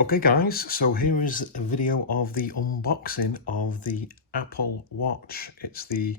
Okay guys, so here is a video of the unboxing of the Apple Watch. It's the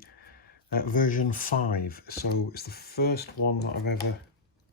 version 5, so it's the first one that I've ever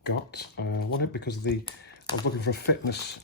got. I want it because I was looking for a fitness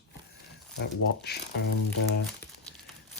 watch, and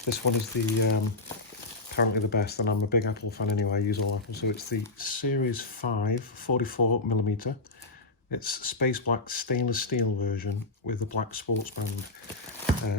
this one is the apparently the best, and I'm a big Apple fan anyway. I use all Apple. So it's the Series 5 44mm. It's space black stainless steel version with a black sports band.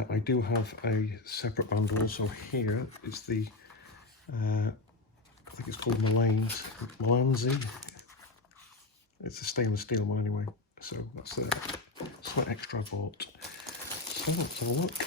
I do have a separate band also here. It's the, I think it's called Melanzi. It's a stainless steel one anyway. So that's the slight extra I bought. So let's have a look.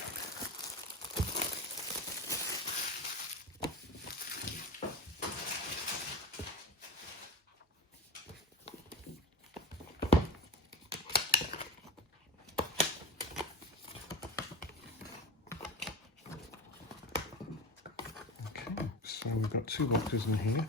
So we've got two boxes in here.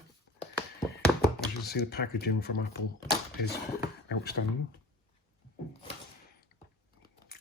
As you can see, the packaging from Apple is outstanding.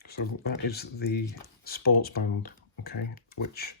So that is the sports band, okay, which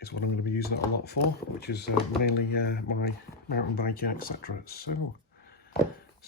is what I'm going to be using it a lot for, which is mainly my mountain biking, etc. So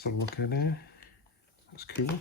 look in here, that's cool.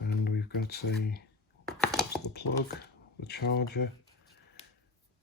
And we've got the plug, the charger,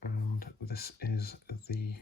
and this is the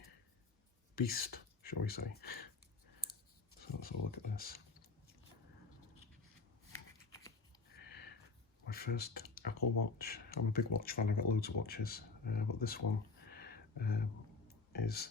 beast, shall we say. So let's have a look at this. My first Apple Watch. I'm a big watch fan, I've got loads of watches, but this one is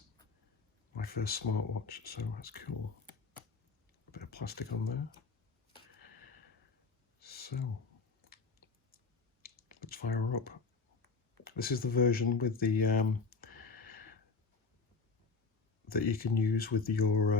my first smartwatch, so that's cool. A bit of plastic on there. So let's fire her up. This is the version with the that you can use with your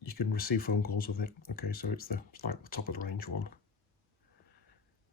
you can receive phone calls with it. Okay, so it's like the top of the range one,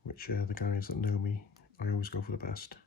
which the guys that know me, I always go for the best.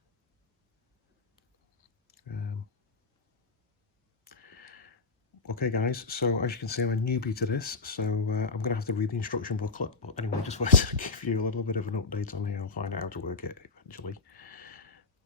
Okay guys, so as you can see, I'm a newbie to this, so I'm going to have to read the instruction booklet, but anyway, just wanted to give you a little bit of an update on here. I'll find out how to work it eventually.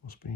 Must be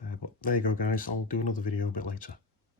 there, but there you go guys, I'll do another video a bit later.